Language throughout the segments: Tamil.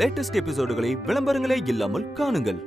லேட்டஸ்ட் எபிசோடுகளை விளம்பரங்களே இல்லாமல் காணுங்கள்.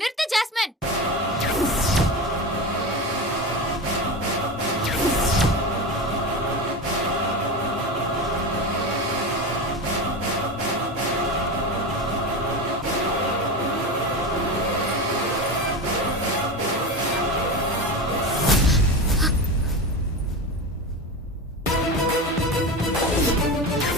நிறுத்து ஜாஸ்மின்.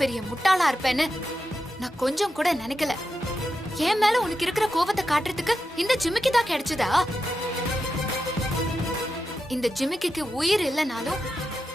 பெரிய முட்டாளா இருப்பேன்னு நான் கொஞ்சம் கூட நினைக்கல. என் மேல உனக்கு இருக்கிற கோபத்தை காட்டுறதுக்கு இந்த ஜிமிக்கி தான் கிடைச்சதா? இந்த ஜிமிக்கிக்கு உயிர் இல்லைனாலும்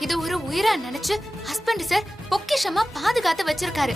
இது ஒரு உயிரா நினைச்சு ஹஸ்பண்ட் சார் பொக்கிஷமா பாதுகாத்து வச்சிருக்காரு.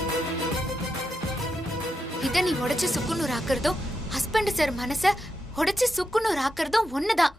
இத நீ உடைச்சு சுக்குநூறு ஆக்குறதும் ஹஸ்பண்ட் சார் மனச உடைச்சு சுக்குநூறு ஆக்குறதும் ஒண்ணுதான்.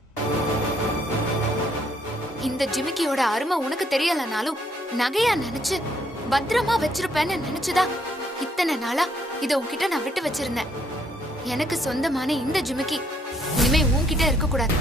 இந்த ஜிமிக்கியோட அருமை உனக்கு தெரியலனாலும் நகையா நினைச்சு பத்திரமா வச்சிருப்பேன்னு நினைச்சுதா இத்தனை நாளா இத உன்கிட்ட நான் விட்டு வச்சிருந்தேன். எனக்கு சொந்தமான இந்த ஜிமிக்கி இனிமே உன்கிட்ட இருக்க கூடாது.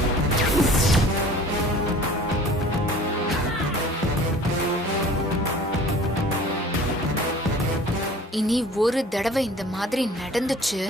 இனி ஒரு தடவை இந்த மாதிரி நடந்துச்சு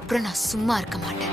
அப்புறம் நான் சும்மா இருக்க மாட்டேன்.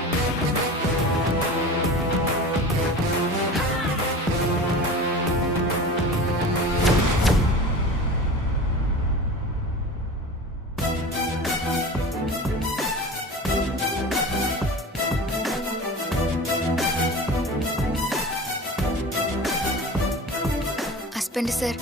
ஹஸ்பண்ட் சார்,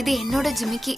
இது என்னோட ஜிமிக்கி.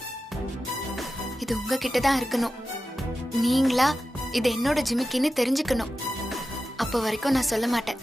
இது உங்ககிட்ட தான் இருக்கணும். நீங்களா இது என்னோட ஜிமிக்கின்னு தெரிஞ்சுக்கணும். அப்ப வரைக்கும் நான் சொல்ல மாட்டேன்.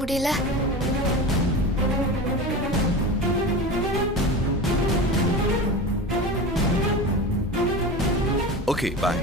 முடியல. Okay, bye.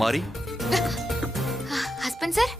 Mari, husband sir,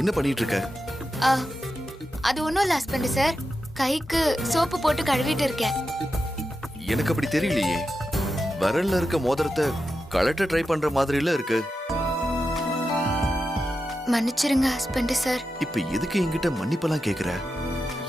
என்ன பண்ணிட்டு இருக்க? அது ஒண்ணும் இல்ல ஹஸ்பண்ட் சார், கைக்கு சோப்பு போட்டு கழுவிட்டு இருக்கேன். எனக்கு அப்படி தெரியலையே. விரல்ல இருக்க மோதிரத்தை கழட்ட ட்ரை பண்ற மாதிரில இருக்கு. மன்னிச்சிருங்க ஹஸ்பண்ட் சார். இப்ப எதுக்கு என்கிட்ட மன்னிப்பெல்லாம் கேக்குற?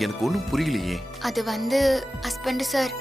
எனக்கு ஒண்ணும் புரியலையே. அது ஹஸ்பண்ட் சார்,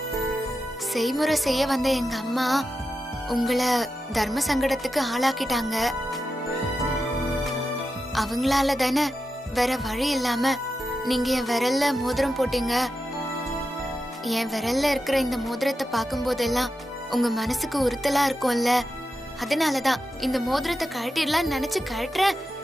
செய்முறை செய்ய வந்த எங்க அம்மா உங்களை தர்ம சங்கடத்துக்கு ஆளாக்கிட்டாங்க. அவங்களால தானே வேற வழி இல்லாம நீங்க என் விரல்ல மோதிரம் போட்டீங்க. என் விரல்ல இருக்கிற இந்த மோதிரத்தை பார்க்கும் போதெல்லாம் உங்க மனசுக்கு உறுத்தலா இருக்கும்ல. அதனாலதான் இந்த மோதிரத்தை கழட்டிடலாம் நினைச்சு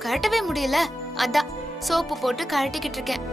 கழட்டவே முடியல. அதான் சோப்பு போட்டு கழட்டிக்கிட்டு இருக்கேன்.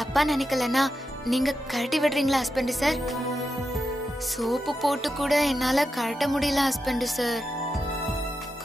தப்பா நினைக்கலன்னா நீங்க கழட்டி விடுறீங்களா ஹஸ்பண்ட் சார்? சோப்பு போட்டு கூட என்னால கழட்ட முடியல ஹஸ்பண்ட் சார்.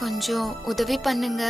கொஞ்சம் உதவி பண்ணுங்க.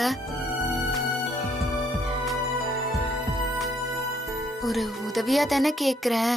ஒரு உதவியா தானே கேக்குறேன்.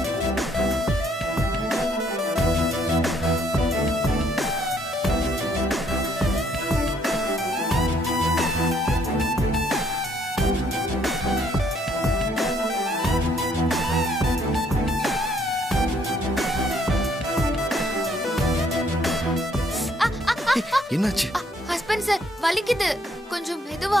என்னாச்சு? ஹஸ்பண்ட் சார், வலிக்குது. கொஞ்சம் மெதுவா.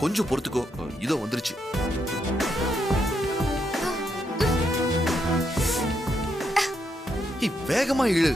கொஞ்சம் பொறுத்துக்கோ, இதோ வந்துருச்சு. வேகமா இழு.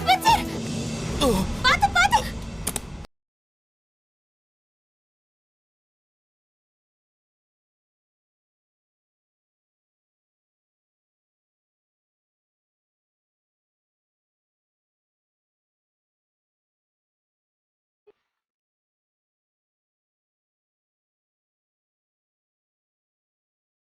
ஸ்பென்சர் பாத்து பாத்து.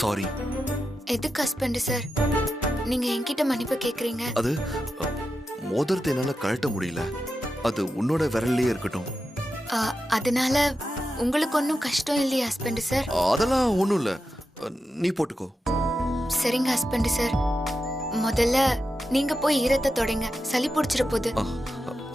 சாரி. எதுக்கு ஹஸ்பண்ட் சார் நீங்க என்கிட்ட மன்னிப்பு கேக்குறீங்க? அது மோதிரத்தை என்னால கழட்ட முடியல. அது உன்னோட விரல்லையே இருக்கட்டும். அதனால உங்களுக்கு ஒன்றும் கஷ்டம் இல்லையா ஹஸ்பண்ட் சார்? அதெல்லாம் ஒண்ணும் இல்ல, நீ போட்டுக்கோ. சரிங்க ஹஸ்பண்ட் சார், முதல்ல நீங்க போய் ஈரத்தை தொடங்க, சளி பிடிச்சிட போகுது.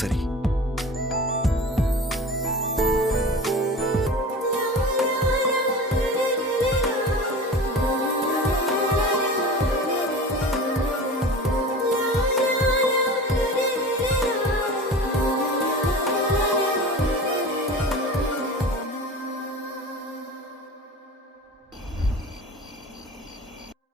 சரி.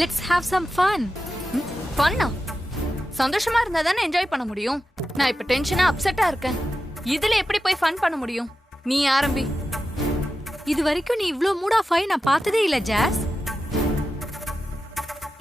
Let's have some fun. ஃபன்னா? சந்தோஷமா இருந்தா தானே என்ஜாய் பண்ண முடியும். நான் இப்ப டென்ஷனா அப்செட்டா இருக்கேன். இதுல எப்படி போய் ஃபன் பண்ண முடியும்? நீ ஆரம்பி. இது வரைக்கும் நீ இவ்ளோ மூட் ஆஃப் ஆகி நான் பார்த்ததே இல்ல ஜாஸ்.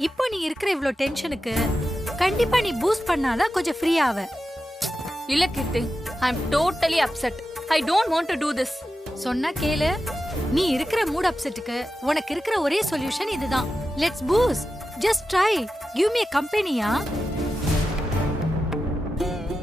இப்போ நீ இருக்கிற இவ்ளோ டென்ஷனுக்கு கண்டிப்பா நீ பூஸ்ட் பண்ணாதான் கொஞ்சம் ஃப்ரீ ஆவ. இல்ல Keerthi, I am totally upset. I don't want to do this. சொன்னா கேளு. நீ இருக்கிற மூட் அப்செட்டுக்கு உனக்கு இருக்கிற ஒரே சொல்யூஷன் இதுதான். Let's boost. Just try. Give me a company-யா.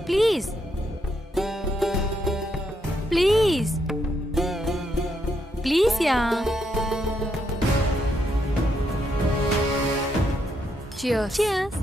ப்ளீஸ் ப்ளீஸ் ப்ளீஸ் யா. Cheers. Cheers.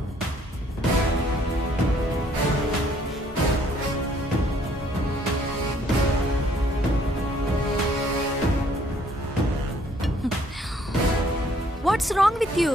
What's wrong with you?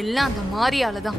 எல்லாம் அந்த மாரியால தான்.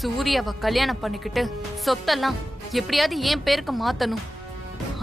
சூர்யாவை கல்யாணம் பண்ணிக்கிட்டு சொத்தெல்லாம் எப்படியாவது என் பேருக்கு மாத்தணும்.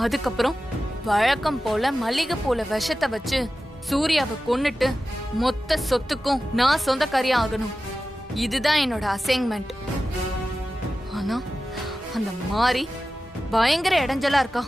அதுக்கப்புறம் வழக்கம் போல மல்லிகை போல விஷத்தை வச்சு சூர்யாவை கொன்னுட்டு மொத்த சொத்துக்கும் நான் சொந்தக்காரியா ஆகணும். இதுதான் என்னோட அசைன்மெண்ட். ஆனா அந்த மாரி பயங்கர இடைஞ்சலா இருக்கா.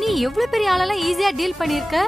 நீ எவ்வளவு பெரிய ஆளெல்லாம் ஈஸியா டீல் பண்ணிருக்க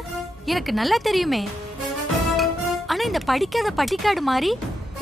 எனக்கு நல்லா தெரியுமே. ஆனா இந்த படிக்காத பட்டிக்காடு மாதிரி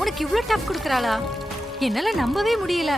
உனக்கு இவ்ளோ டஃப் கொடுக்கறாளா? என்னால நம்பவே முடியல.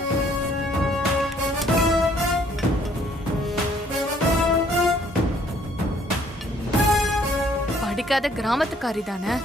படிக்காத கிராமத்துக்காரி தானே,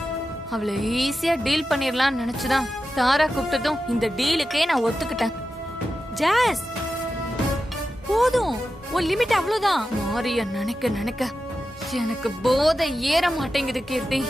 அவளை ஈஸியா டீல் பண்ணிடலாம்னு நினைச்சுதான் தாரா கூப்பிட்டதும் இந்த டீலுக்கே நான் ஒத்துக்கிட்டேன். ஜாஸ் போதும், உன் லிமிட் அவ்வளவுதான். மாரிய நினைக்க நினைக்க எனக்கு போதை ஏற மாட்டேங்குது கீர்த்தி.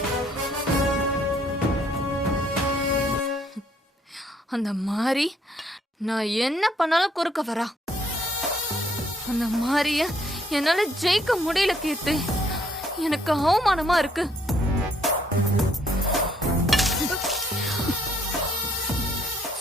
அந்த மாதிரி நான் என்ன பண்ணாலும் குறுக்க வரா. அந்த மாதிரிய என்னால ஜெயிக்க முடியல கீர்த்தி. எனக்கு அவமானமா இருக்கு.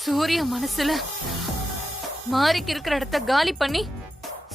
சூர்யா மனசுல மாரிக்கு இருக்கிற இடத்த காலி பண்ணி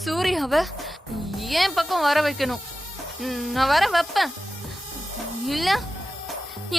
சூர்யாவை என் பக்கம் வர வைக்கணும். நான் வர வைப்பேன். இல்ல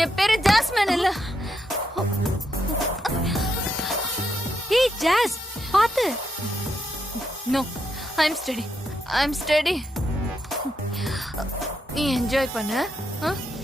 என் பேரு ஜாஸ்மின் இல்ல. ஏய் ஜாஸ், பாத்து. நோ, ஐ அம் ஸ்டடி. நீ என்ஜாய் பண்ணு.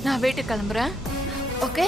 நான் வீட்டுக்கு கிளம்புறேன். ஓகே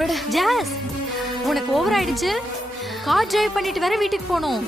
விடு. ஜாஸ், உனக்கு ஓவர் ஆயிடுச்சு. கார் டிரைவ் பண்ணிட்டு வேற வீட்டுக்கு போகணும்.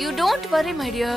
You don't worry, my dear.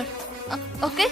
Okay?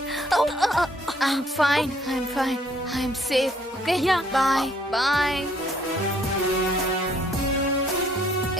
I'm fine. I'm safe. Okay? Yeah. Bye.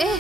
Hey.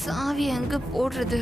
சாவி எங்க போடுறது?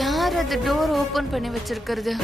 யார் அது டோர் ஓபன் பண்ணி வச்சிருக்கிறது?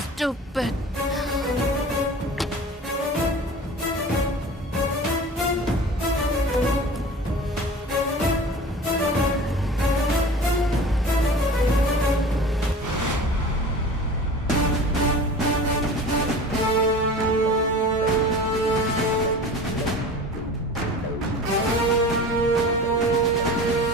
ஸ்டூபிட்.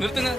நிறுத்துங்க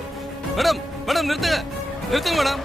மேடம் நிறுத்துங்க மேடம்.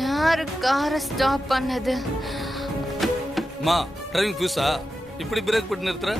யாரு காரை ஸ்டாப் பண்ணது? மா டிரைவிங் புதுசா இப்படி பிரேக் போட்டு நிறுத்துற?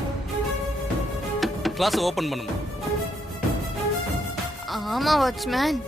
கிளாஸ் ஓபன் பண்ணுமா? ஆமா வாட்ச்மேன்,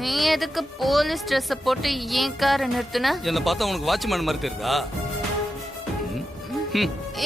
நீ எதுக்கு போலீஸ் ட்ரெஸ் போட்டு ஏன் காரை நிறுத்துன? என்ன பார்த்தா உனக்கு வாட்ச்மேன் மாதிரி தெரியுதா?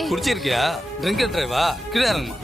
குடிச்சிருக்கியா? ட்ரிங்க் அண்ட் டிரைவா? கீழே இறங்குமா.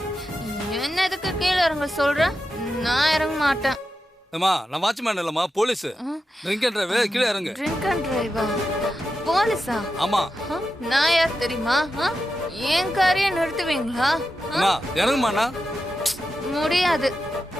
என்ன எதுக்கு கீழே இறங்க சொல்ற? நான் இறங்க மாட்டேன். ஏமா நான் வாட்ச்மேன் இல்லம்மா, போலீஸ். ட்ரிங்க் அண்ட் டிரைவ், கீழே இறங்கு. ட்ரிங்க் அண்ட் டிரைவா? போலீஸா? ஆமா. நான் யார் தெரியுமா? ஏன் காரையே நிறுத்துவீங்களா? அம்மா இறங்குமாண்ணா. முடியாது.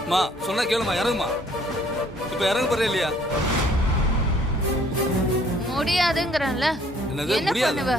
அம்மா சொன்னா கேளுமா, இறங்குமா. இப்ப இறங்க போறே இல்லையா? முடியாதுங்கறல. என்ன பண்ணுவ?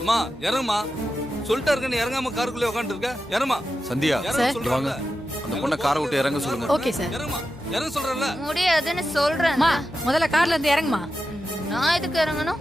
அம்மா இறங்குமா. சொல்லிட்டா இருக்க, நீ இறங்காம காருக்குள்ளே உட்காந்து இருக்க. இறங்குமா. சந்தியா சொல்றாங்க. அந்த பொண்ணை காரை விட்டு இறங்க சொல்லுங்க. Okay sir. இறங்குமா. இறங்க சொல்றேன்ல. முடியாதுன்னு சொல்றேன். முதல்ல கார்ல இருந்து இறங்குமா. நான் எதுக்கு இறங்கணும்?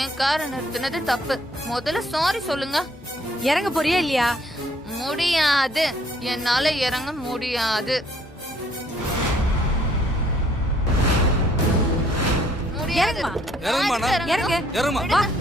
ஏன் காரை நிறுத்தினது தப்பு. முதல்ல சாரி சொல்லுங்க. இறங்க போறியா இல்லையா? முடியாது, என்னால இறங்க முடியாது.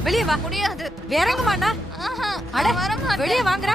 வெளியே வா. முடியாது. இறங்குமாண்ணா. வெளியே வாங்குறா.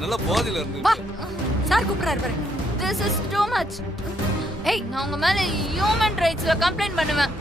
நல்ல போதையில இருந்து சார் கூப்பிடுறாரு பாரு. This is too much. ஏய், நான் உங்க மேல ஹியூமன் ரைட்ஸ்ல கம்ப்ளைன்ட் பண்ணுவேன்.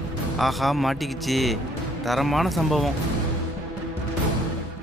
ஆஹா மாட்டிக்கிச்சு. தரமான சம்பவம்.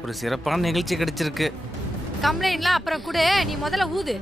ஒரு சிறப்பான நிகழ்ச்சி கிடைச்சிருக்கு. கம்ப்ளைண்ட்லாம் அப்புறம் கூட, நீ முதல்ல ஊது.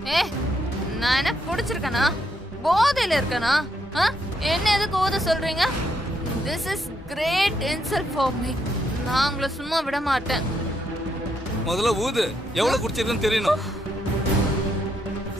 நான் என்ன குடிச்சிருக்கேனா? போதையில இருக்கேனா? என்ன எதுக்கு ஊத சொல்றீங்க? This is great insult for me. நான் உங்களை சும்மா விட மாட்டேன். முதல்ல ஊது. எவ்வளவு குடிச்சிருக்குன்னு தெரியணும்.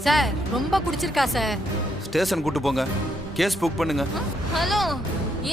சார் ரொம்ப குடிச்சிருக்கா சார். ஸ்டேஷன் கூட்டு போங்க. கேஸ் புக் பண்ணுங்க. ஹலோ,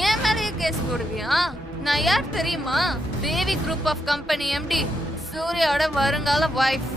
ஏன் மேலேயே கேஸ் போடுவியா? நான் யார் தெரியுமா? தேவி குரூப் ஆஃப் கம்பெனி எம்டி, சூர்யாவோட வருங்கால வைஃப்.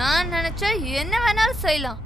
நான் நினைச்சா என்ன வேணாலும் செய்யலாம்.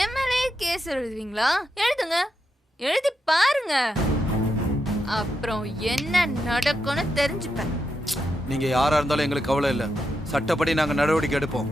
என் மேலேயே கேஸ் எழுதுவீங்களா? எழுதுங்க, எழுதி பாருங்க. அப்புறம் என்ன நடக்கும்னு தெரிஞ்சுப்பேன். நீங்க யாரா இருந்தாலும் எங்களுக்கு கவலை இல்ல. சட்டப்படி நாங்க நடவடிக்கை எடுப்போம்.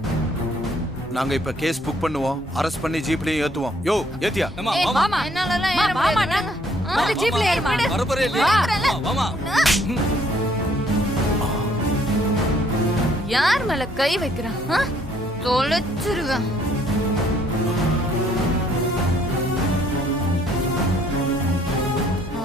நாங்க இப்ப கேஸ் புக் பண்ணுவோம், அரெஸ்ட் பண்ணி ஜீப்லயும் ஏத்துவோம். யோ ஏத்தியா? ஏம்மா, ஏய், வாமா. மாமா என்னாலலாம் ஏற வாமா, முடியாது. வந்து ஜீப்ல ஏறுமா. வரப்போறே இல்லையா? வாமா. யார் மேல கை வைக்கிறான்? தொலைச்சிருவேன்.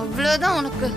அவ்வளவுதான் உனக்கு.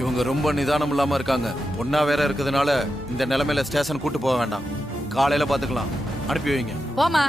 இவங்க ரொம்ப நிதானம் இல்லாம இருக்காங்க. பொண்ணா வேற இருக்கிறதுனால இந்த நிலைமையில ஸ்டேஷன் கூட்டு போக வேண்டாம். காலையில பாத்துக்கலாம். அனுப்பி வைங்க. போமா.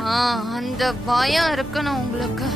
அந்த பயம் இருக்கணும் உங்களுக்கு.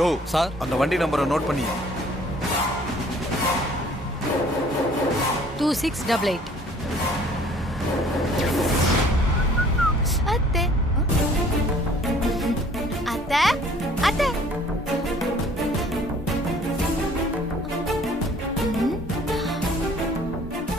யோ சார். அந்த வண்டி நம்பரை நோட் பண்ணி. 2688. அத்தை அத்தை அத்தை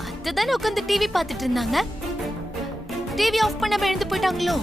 அத்தை தானே உட்காந்து டிவி பார்த்துட்டு இருந்தாங்க. டிவி ஆஃப் பண்ணாம எழுந்து போயிட்டாங்களோ?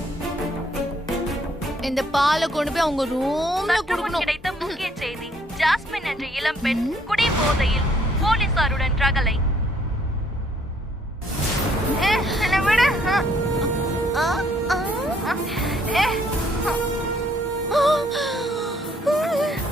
இந்த பாலை கொண்டு போய் அவங்க ரூம்ல கொடுக்கணும். கிடைத்த முக்கிய செய்தி. ஜாஸ்மின் என்ற இளம்பெண் குடி போதையில் போலீசாருடன் ரகளை.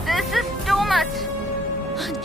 This is too much.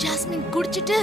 Jasmine குடிச்சிட்டு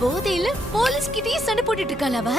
போதையில போலீஸ் கிட்டயே சண்டை போட்டுட்டு இருக்காள அவ.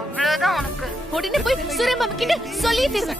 அவ்வளவுதான் உனக்கு. உடனே போய் சூரிய மாமா கிட்ட சொல்லி தீரு.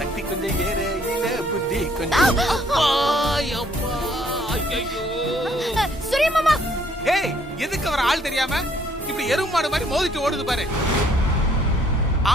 சக்தி கொஞ்சம் ஏறையில புத்தி கொஞ்சம். சூரிய மாமா ஏய், எதுக்கு அவர் ஆள் தெரியாம இப்படி எருமாடு மாதிரி மோதிட்டு ஓடுது பாரு.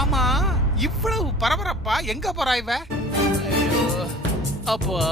ஆமா, இவ்வளவு பரபரப்பா எங்க போறா இவ? அப்பா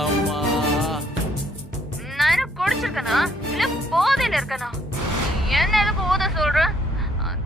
அம்மா. நான் என்ன குடிச்சிருக்கனா இல்ல போதையில இருக்கனா? என்ன எதுக்கு ஓத சொல்ற?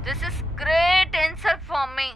This is great insult for me.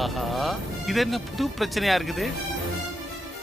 ஆஹா, இது என்ன புது பிரச்சனையா இருக்குது?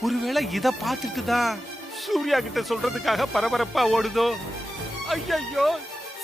ஒருவேளை இத பார்த்துட்டு தான் சூர்யா கிட்ட சொல்றதுக்காக பரபரப்பா ஓடுதோ? ஐயோ,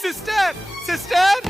சிஸ்டர் சிஸ்டர்.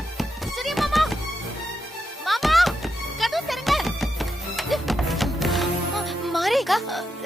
சூரிய மாமா மாமா கதவு திறங்க. மாரேக்கா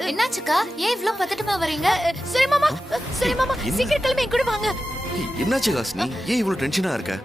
என்னாச்சுக்கா? ஏன் இவ்ளோ பதட்டமா வரீங்க? சூரிய மாமா சீக்கிரம் கிளம்பி என் கூட வாங்க. என்னாச்சு ஹாசினி? ஏன் இவ்வளவு டென்ஷனா இருக்க?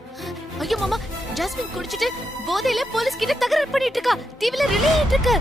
ஐயோ மாமா, ஜாஸ்மின் குடிச்சிட்டு போதையில போலீஸ் கிட்ட தகராறு பண்ணிட்டு இருக்கா. டிவில ரிலே ஆயிட்டு இருக்கு.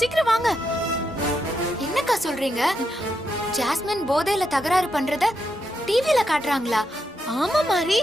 சீக்கிரம் வாங்க. என்னக்கா சொல்றீங்க? ஜாஸ்மின் போதையில தகராறு பண்றத டிவில காட்டுறாங்களா? ஆமா மாரி,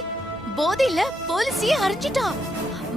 போதையில போலீஸையே அரைஞ்சிட்டா.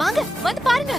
வாங்க வந்து பாருங்க.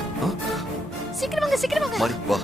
சீக்கிரம் வாங்க சீக்கிரம் வாங்க. மாரி வா.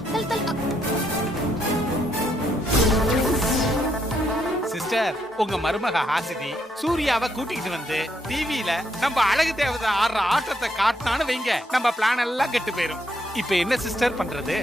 சிஸ்டர், உங்க மருமக ஹாசினி சூர்யாவை கூட்டிட்டு வந்து டிவில நம்ம அழகு தேவதை ஆடுற ஆட்டத்தை காட்டினான்னு வைங்க, நம்ம பிளான் எல்லாம் கெட்டு போயிரும். இப்ப என்ன சிஸ்டர் பண்றது?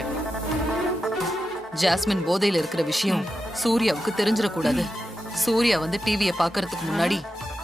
ஜாஸ்மின் போதையில இருக்கிற விஷயம் சூர்யாவுக்கு தெரிஞ்சிடக்கூடாது. சூர்யா வந்து டிவிய பாக்குறதுக்கு முன்னாடி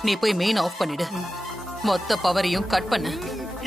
நீ போய் மெயின் ஆஃப் பண்ணிடு. மொத்த பவரையும் கட் பண்ணு.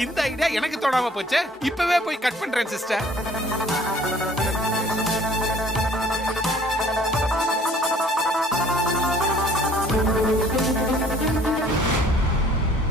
இந்த ஐடியா எனக்கு தொடாம போச்சு. இப்பவே போய் கட் பண்றேன் சிஸ்டர்.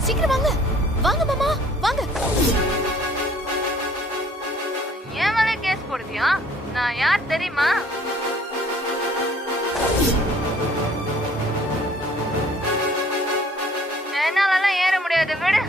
சீக்கிரம் வாங்க வாங்க மாமா வாங்க. ஏன் மேல கேஸ் போடுவியா? நான் யார் தெரியுமா? என்னாலலாம் ஏற முடியாது, விடு.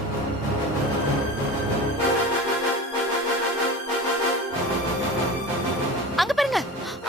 அங்க பாருங்க.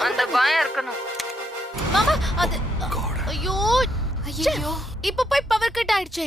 அந்த பயம் இருக்கணும். மாமா அது ஐயோ ஐயோ இப்ப போய் பவர் கட் ஆயிடுச்சே.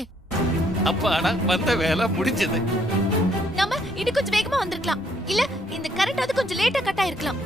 அப்பாடா, வந்த வேலை முடிஞ்சது. நம்ம இது கொஞ்சம் வேகமா வந்திருக்கலாம். இல்ல இந்த கரண்ட் அது கொஞ்சம் லேட்டா கட் ஆயிருக்கலாம்.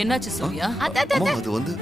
என்னாச்சு சூர்யா? அம்மா, அது வந்து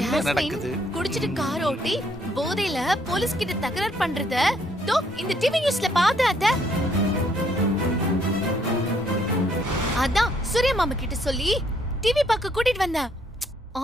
என்ன நடக்குது? குடிச்சிட்டு கார் ஓட்டி போதையில போலீஸ் கிட்ட தகராறு பண்றத தோ இந்த டிவி நியூஸ்ல பார்த்தேன் அத்தை. அதான் சூரிய மாமா கிட்ட சொல்லி டிவி பார்க்க கூட்டிட்டு வந்தேன்.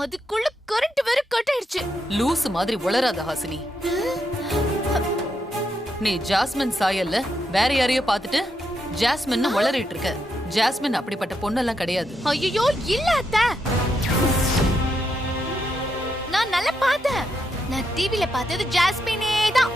அதுக்குள்ள கரண்ட் வேற கட் ஆயிடுச்சு. லூசு மாதிரி உளராத ஹாசினி. நீ ஜாஸ்மின் சாயல்ல வேற யாரையோ பார்த்துட்டு ஜாஸ்மின் உளறிட்டு இருக்க. ஜாஸ்மின் அப்படிப்பட்ட பொண்ணெல்லாம் கிடையாது. ஐயோ இல்ல அத்தை, நான் நல்லா பார்த்தேன். நான் டிவில பார்த்தது ஜாஸ்மினே தான்.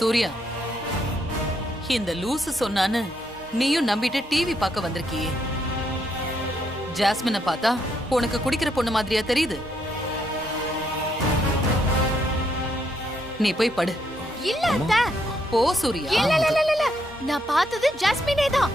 சூர்யா, இந்த லூசு சொன்னான்னு நீயும் நம்பிட்டு டிவி பார்க்க வந்திருக்கியே. ஜாஸ்மினை பார்த்தா உனக்கு குடிக்கிற பொண்ணு மாதிரியா தெரியுது? நீ போய் படு. இல்ல அத்தை. போ சூர்யா. இல்ல இல்ல இல்ல இல்ல, நான் பார்த்தது ஜாஸ்மினே தான்.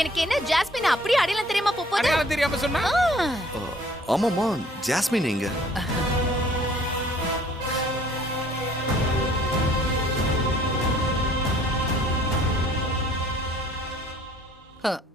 எனக்கு என்ன ஜாஸ்மின் அப்படியே அடையாளம் தெரியாம போகுது? அடையாளம் தெரியாம சொன்னா? ஆமாமா, ஜாஸ்மின் எங்க?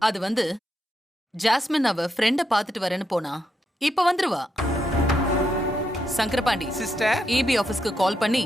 அது வந்து ஜாஸ்மின் அவ ஃப்ரெண்ட பாத்துட்டு வரேன்னு போனா இப்ப வந்துருவா. சங்கரபாண்டி சிஸ்டர், EB ஆபீஸ்க்கு கால் பண்ணி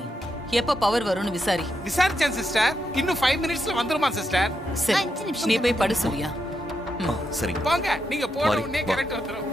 எப்ப பவர் வரும்னு விசாரி. விசாரிச்சேன் சிஸ்டர். இன்னும் 5 மினிட்ஸ்ல வந்துருமா சிஸ்டர்? சரி, நீ போய் படு சூர்யா. சரி போங்க, நீங்க போன உடனே கரெக்ட் வந்துரும்.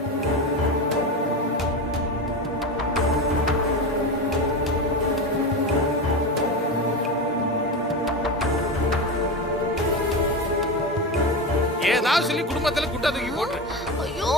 ஏதாவது சொல்லி குடும்பத்துல குட்டா தூக்கி போட்டுரு. ஐயோ